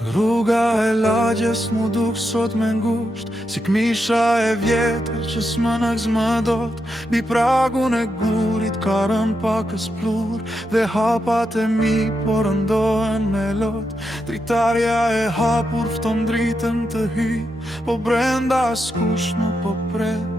Rruga e lagjes mu duk sot me ngusht, si kmisha e vjetër që s'më nëgzmë dot. Bi pragun e gurit ka rën pakës plur, dhe hapat e mi por ndohen me lot. Dritarja e hapur fton dritën të hy, po brenda askush nuk po pret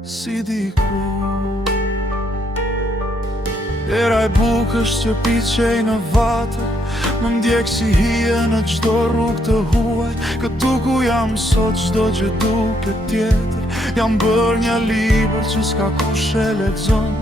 si dikur. Era e bukës që piqej në vatër, më ndjek si hije në gjdo rrug të huaj. Këtu ku jam sot gjdo gjë duke tjetër. Jam bër një libër që s'ka kush e lexon.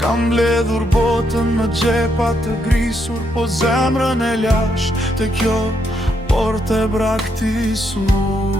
Kam mbledhur botën në gjepa të grisur, po zemrën e lash të kjo portë e braktisur.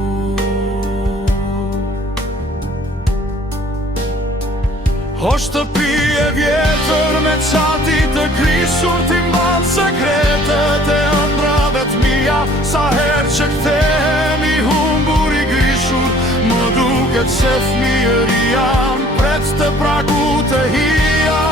O shtëpi e vjetër me qati të krisur, ti mban sekretet e ëndrave t'mia. Sa herë që kthehemi humbur i grishur, më duket se fëmijëria m'pret të pragu të hija.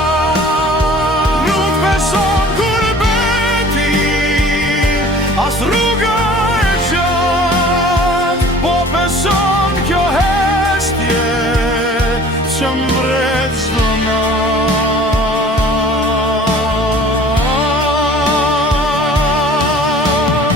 Nuk beson kur beti as rruga e gjatë, po beson kjo heshtje që mbret çdo natë.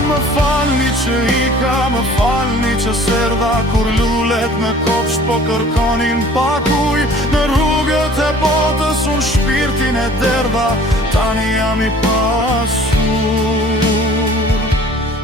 Më falni që ika, më falni që serdha, kur lulet me kopsht po kërkonin pak ujë. Në rrugët e botës unë shpirtin e derdha, tani jam i pasur,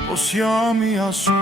po s'jam i asur.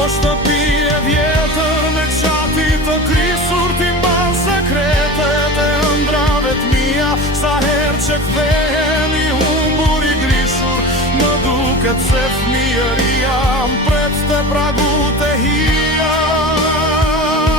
O shtëpi e vjetër me qati të krisur, ti mban sekretet e ëndrave t'mia. Sa herë që kthehemi humbur i grishur, më duket se fëmijëria m'pret të pragu të hija.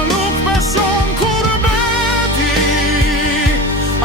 Nuk beson kur beti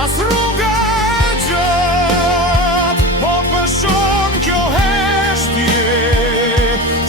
as rruga e gjatë, po beson kjo heshtje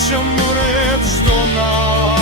që mbret çdo natë.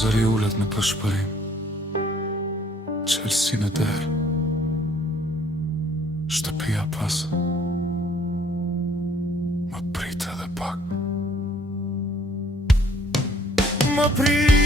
Zëri ulet në përshpërim, qelsi në der, shtëpia pas më prit edhe pak. Më prit